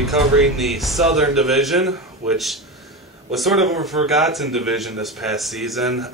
be covering the Southern Division, which was sort of a forgotten division this past season.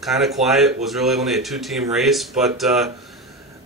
Kind of quiet, was really only a two-team race, but they're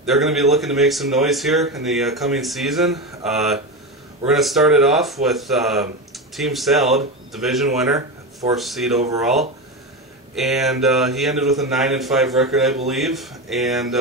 going to be looking to make some noise here in the coming season. We're going to start it off with Team Salad, division winner, 4th seed overall. And he ended with a 9-5 record, I believe, and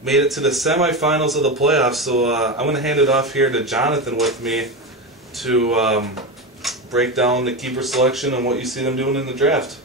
made it to the semifinals of the playoffs. So I'm going to hand it off here to Jonathan with me to break down the keeper selection and what you see them doing in the draft.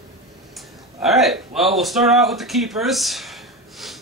Alright, well, we'll start out with the keepers.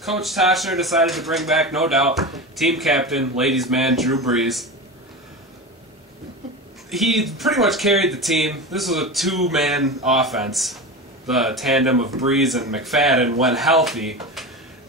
Coach Toshner decided to bring back, no doubt, team captain, ladies' man, Drew Brees. He pretty much carried the team. This was a two-man offense. The tandem of Brees and McFadden, when healthy,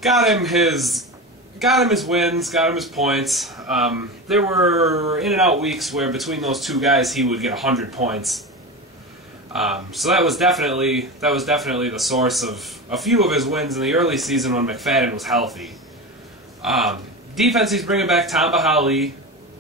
got him his wins, got him his points. There were in and out weeks where between those two guys he would get 100 points. So that was definitely the source of a few of his wins in the early season when McFadden was healthy. Defense, he's bringing back Tom Bahali,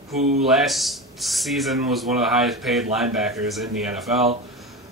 who last season was one of the highest paid linebackers in the NFL.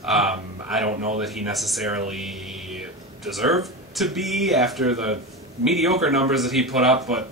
I don't know that he necessarily deserved to be after the mediocre numbers that he put up, but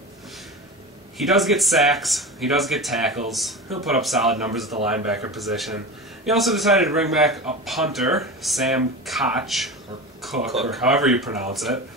he does get sacks, he does get tackles, he'll put up solid numbers at the linebacker position. He also decided to bring back a punter, Sam Koch, or Cook, or however you pronounce it.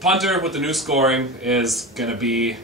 Punter with the new scoring is going to be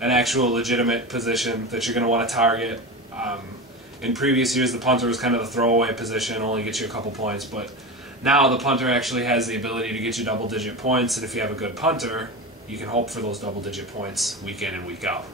an actual legitimate position that you're going to want to target. In previous years, the punter was kind of the throwaway position, only get you a couple points, but now the punter actually has the ability to get you double-digit points, and if you have a good punter, you can hope for those double-digit points week in and week out.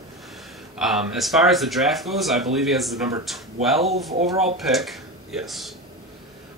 As far as the draft goes, I believe he has the number 12 overall pick. Yes.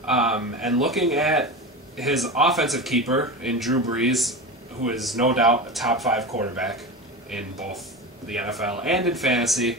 And looking at his offensive keeper in Drew Brees, who is no doubt a top 5 quarterback in both the NFL and in fantasy,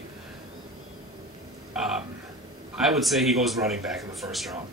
I would say he goes running back in the first round.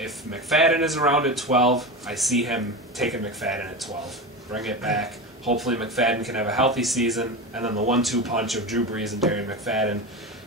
If McFadden is around at 12, I see him taking McFadden at 12. Bring it back. Hopefully McFadden can have a healthy season, and then the 1-2 punch of Drew Brees and Darren McFadden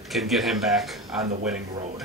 can get him back on the winning road.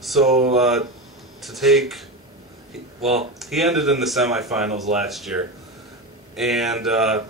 So, he ended in the semifinals last year. And to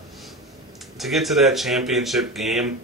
get to that championship game,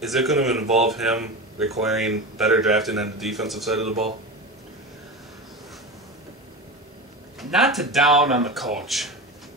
is it going to involve him requiring better drafting on the defensive side of the ball? Not to down on the coach,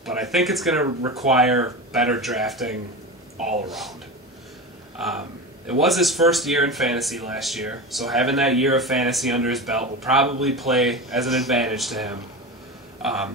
but I think it's going to require better drafting all around. It was his first year in fantasy last year, so having that year of fantasy under his belt will probably play as an advantage to him.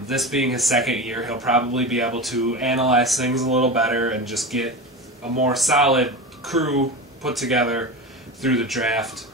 This being his second year, he'll probably be able to analyze things a little better and just get a more solid crew put together through the draft.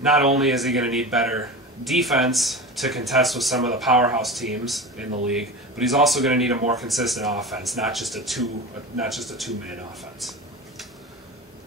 Not only is he going to need better defense to contest with some of the powerhouse teams in the league, but he's also going to need a more consistent offense, not just a two-man offense.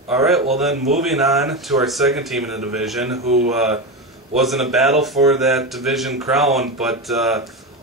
All right, well then moving on to our second team in the division, who was in a battle for that division crown, but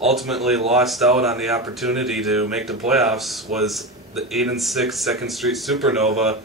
ultimately lost out on the opportunity to make the playoffs, was the 8-6 2nd Street Supernova,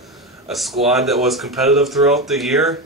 a squad that was competitive throughout the year.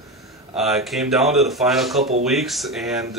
Came down to the final couple weeks, and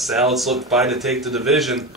Salad slipped by to take the division.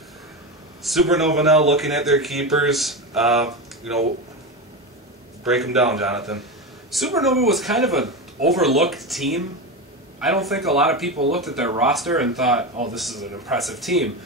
Supernova now looking at their keepers. Break them down, Jonathan. Supernova was kind of an overlooked team. I don't think a lot of people looked at their roster and thought, oh, this is an impressive team.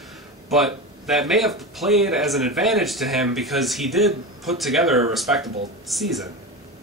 But that may have played as an advantage to him because he did put together a respectable season.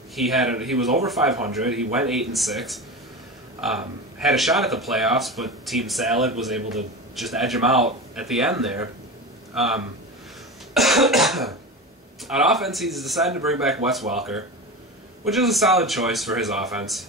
He was over 500. He went 8-6. Had a shot at the playoffs, but Team Salad was able to just edge him out at the end there. On offense, he's decided to bring back Wes Welker, which is a solid choice for his offense.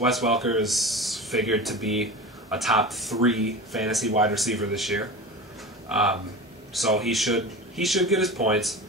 Wes Welker is figured to be a top 3 fantasy wide receiver this year, so he should get his points.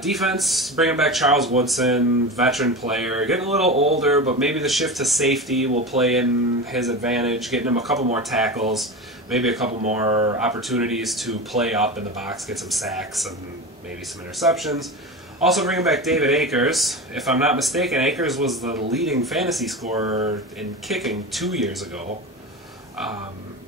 Defense, bringing back Charles Woodson, veteran player, getting a little older, but maybe the shift to safety will play in his advantage, getting him a couple more tackles, maybe a couple more opportunities to play up in the box, get some sacks and maybe some interceptions. Also bringing back David Akers. If I'm not mistaken, Akers was the leading fantasy scorer in kicking 2 years ago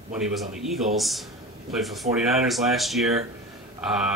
when he was on the Eagles. Played for the 49ers last year.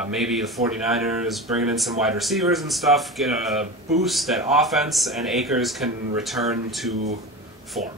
Maybe the 49ers bringing in some wide receivers and stuff, get a boost at offense, and Akers can return to form.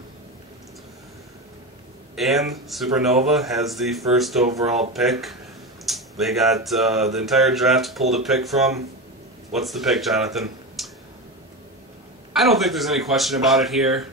And Supernova has the first overall pick. They got the entire draft pulled a pick from. What's the pick, Jonathan? I don't think there's any question about it here.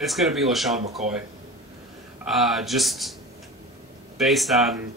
It's going to be LaShawn McCoy. Just based on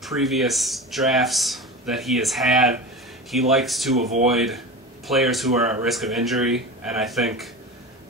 previous drafts that he has had, he likes to avoid players who are at risk of injury, and I think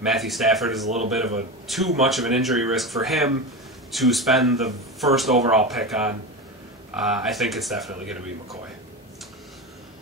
Matthew Stafford is a little bit of a too much of an injury risk for him to spend the first overall pick on. I think it's definitely going to be McCoy.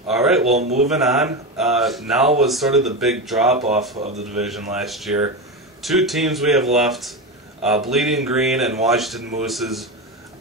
All right, well, moving on. Now was sort of the big drop-off of the division last year. Two teams we have left, Bleeding Green and Washington Mooses.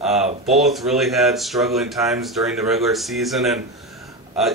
Both really had struggling times during the regular season, and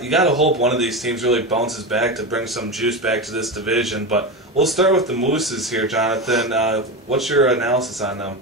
you got to hope one of these teams really bounces back to bring some juice back to this division. But we'll start with the Mooses here, Jonathan. What's your analysis on them?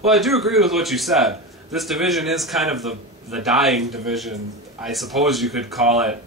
Well, I do agree with what you said. This division is kind of the dying division, I suppose you could call it,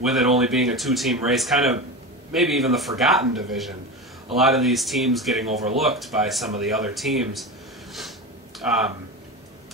with it only being a two-team race, kind of maybe even the forgotten division. A lot of these teams getting overlooked by some of the other teams.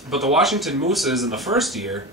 But the Washington Mooses in the first year,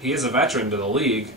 he is a veteran to the league.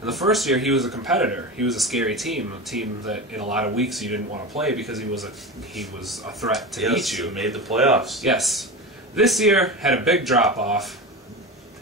In the first year, he was a competitor. He was a scary team, a team that in a lot of weeks you didn't want to play because he was a threat to beat you. Yes, made the playoffs. Yes. This year had a big drop-off.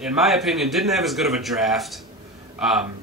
In my opinion, didn't have as good of a draft.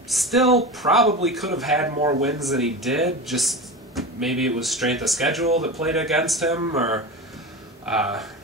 Still probably could have had more wins than he did. Just maybe it was strength of schedule that played against him, or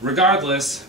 regardless,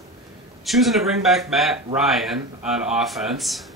choosing to bring back Matt Ryan on offense.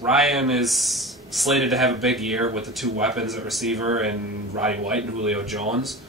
Ryan is slated to have a big year with the two weapons at receiver and Roddy White and Julio Jones.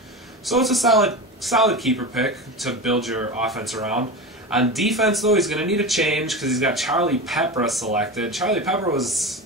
So it's a solid keeper pick to build your offense around. On defense, though, he's going to need a change because he's got Charlie Pepra selected. Charlie Pepra was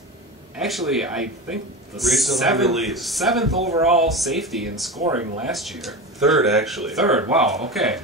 actually, I think, the seventh overall safety in scoring last year. Third, actually. Third, wow, okay.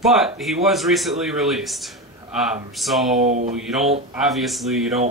But he was recently released. So you don't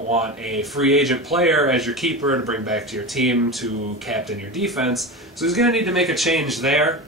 want a free agent player as your keeper to bring back to your team to captain your defense. So he's going to need to make a change there.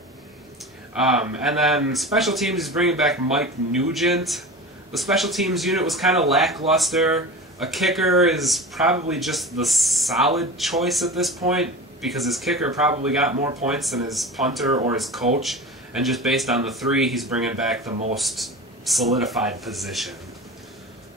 And then special teams, he's bringing back Mike Nugent. The special teams unit was kind of lackluster. A kicker is probably just the solid choice at this point because his kicker probably got more points than his punter or his coach. And just based on the three, he's bringing back the most solidified position.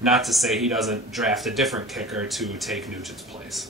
Not to say he doesn't draft a different kicker to take Nugent's place.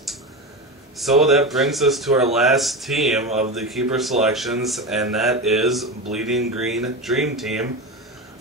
So that brings us to our last team of the keeper selections, and that is Bleeding Green Dream Team.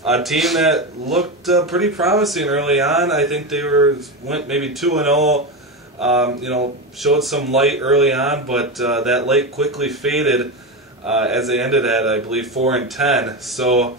A team that looked pretty promising early on. I think they went maybe 2-0. Showed some light early on, but that light quickly faded as they ended at, I believe, 4-10. So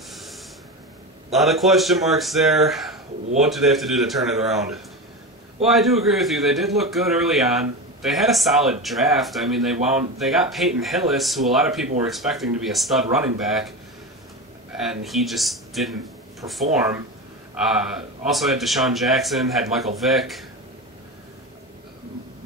a lot of question marks there. What do they have to do to turn it around? Well, I do agree with you. They did look good early on. They had a solid draft. I mean, they got Peyton Hillis, who a lot of people were expecting to be a stud running back, and he just didn't perform. Also had Deshaun Jackson, had Michael Vick.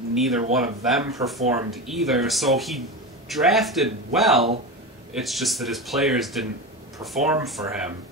Neither one of them performed either, so he drafted well. It's just that his players didn't perform for him.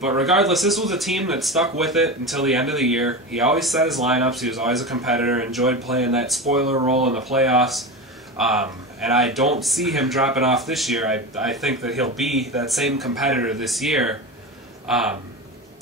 But regardless, this was a team that stuck with it until the end of the year. He always set his lineups. He was always a competitor, enjoyed playing that spoiler role in the playoffs. And I don't see him dropping off this year. I think that he'll be that same competitor this year.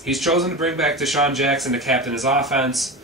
He's chosen to bring back Deshaun Jackson to captain his offense.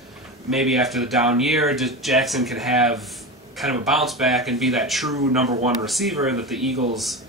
Maybe after the down year, Jackson can have kind of a bounce back and be that true number one receiver that the Eagles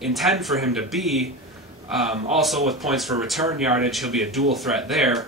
intend for him to be. Also, with points for return yardage, he'll be a dual threat there.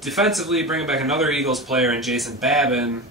Defensively, bringing back another Eagles player in Jason Babin.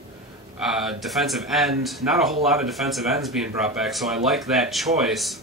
Defensive end, not a whole lot of defensive ends being brought back, so I like that choice.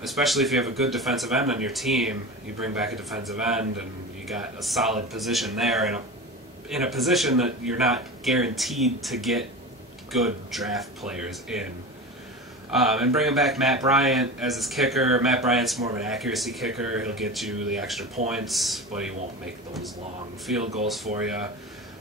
Especially if you have a good defensive end on your team, you bring back a defensive end and You got a solid position there, in a position that you're not guaranteed to get good draft players in. And bringing back Matt Bryant as his kicker. Matt Bryant's more of an accuracy kicker. He'll get you the extra points, but he won't make those long field goals for you.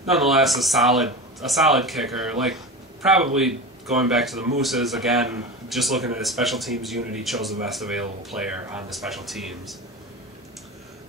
Nonetheless, a solid kicker. Like, probably going back to the Mooses again, just looking at his special teams unit, he chose the best available player on the special teams.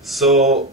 So,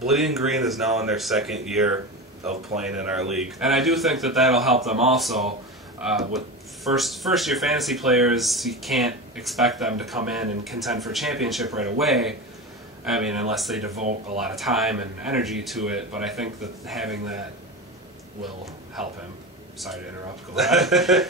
Bleeding Green is now in their second year of playing in our league. And I do think that that'll help them also. With first year fantasy players, you can't expect them to come in and contend for a championship right away. I mean, unless they devote a lot of time and energy to it. But I think that having that will help him. Sorry to interrupt. Go ahead.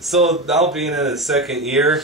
So now being in his second year,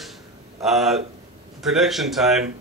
prediction time.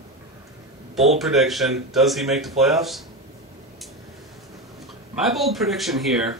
Bold prediction. Does he make the playoffs? My bold prediction here,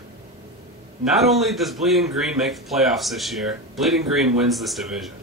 not only does Bleeding Green make the playoffs this year, Bleeding Green wins this division.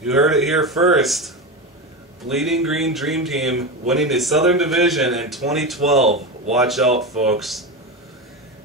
You heard it here first. Bleeding Green Dream Team winning the Southern Division in 2012. Watch out, folks.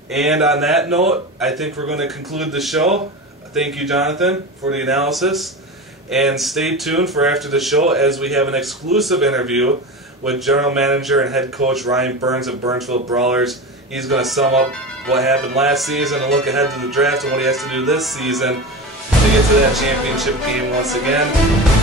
And on that note, I think we're going to conclude the show. Thank you, Jonathan, for the analysis. And stay tuned for after the show as we have an exclusive interview with General Manager and Head Coach Ryan Burns of Burnsville Brawlers. He's going to sum up what happened last season and look ahead to the draft and what he has to do this season to get to that championship game once again.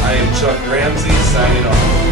I am Chuck Ramsey, signing off.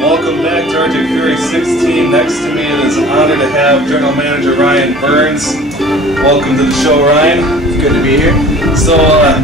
Welcome back to Arctic Fury 16. Next to me, it is an honor to have General Manager Ryan Burns. Welcome to the show, Ryan. It's good to be here. So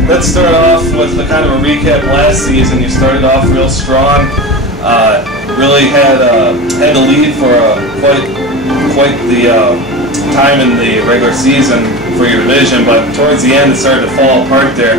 let's start off with a kind of a recap last season. You started off real strong. Really had the lead for quite the time in the regular season for your division, but towards the end it started to fall apart there,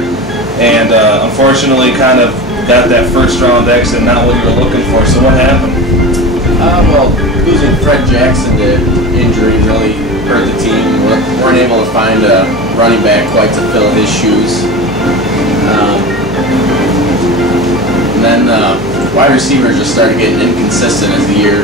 and unfortunately kind of got that first round exit, not what you were looking for. So what happened? Well, losing Fred Jackson to injury really hurt the team. We weren't able to find a running back quite to fill his shoes. And then wide receivers just started getting inconsistent as the year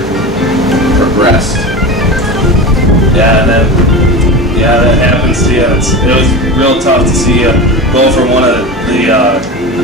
progressed. Yeah, and then that happens to you. It was real tough to see you go from one of the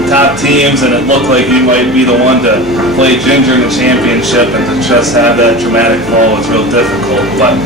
top teams, and it looked like you might be the one to play Ginger in the championship, and to just have that dramatic fall was real difficult. But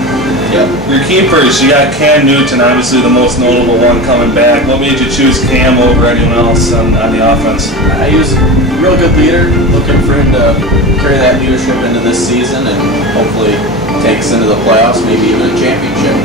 yep. Your keepers, you got Cam Newton, obviously the most notable one coming back. What made you choose Cam over anyone else on the offense? He was a real good leader, looking for him to carry that leadership into this season and hopefully take us into the playoffs, maybe even a championship.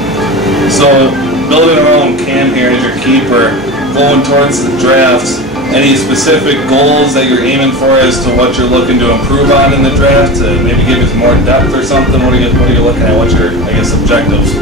So, building around Cam here as your keeper, going towards the draft, any specific goals that you're aiming for as to what you're looking to improve on in the draft? To maybe give us more depth or something? What are you looking at? What's your, I guess, objectives?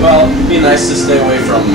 Well, it'd be nice to stay away from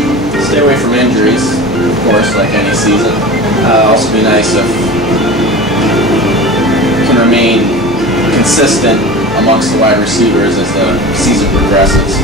injuries, of course, like any season. Also be nice if we can remain consistent amongst the wide receivers as the season progresses.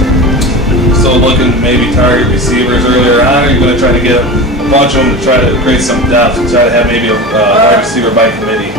So looking to maybe target receivers earlier on, or are you going to try to get a bunch of them to try to create some depth, and try to have maybe a wide receiver by committee?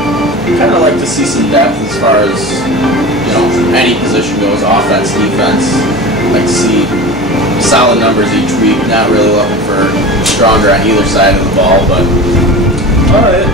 Kind of like to see some depth as far as, any position goes, offense, defense. Like to see solid numbers each week, not really looking for stronger on either side of the ball, but... Alright,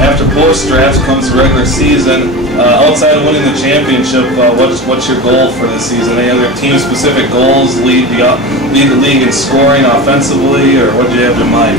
after post-draft comes the regular season. Outside of winning the championship, what's your goal for this season? Any other team-specific goals? Lead the league in scoring offensively, or what do you have in mind?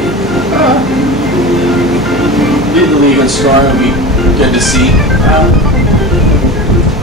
Lead the league in scoring would be good to see.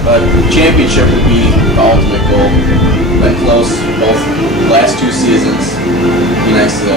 But championship would be the ultimate goal. Been close both last two seasons. It'd be nice to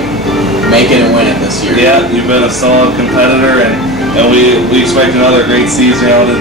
make it and win it this year. Yeah, you've been a solid competitor, and we expect another great season out of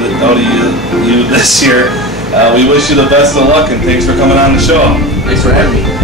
you this year. We wish you the best of luck, and thanks for coming on the show. Thanks for having me.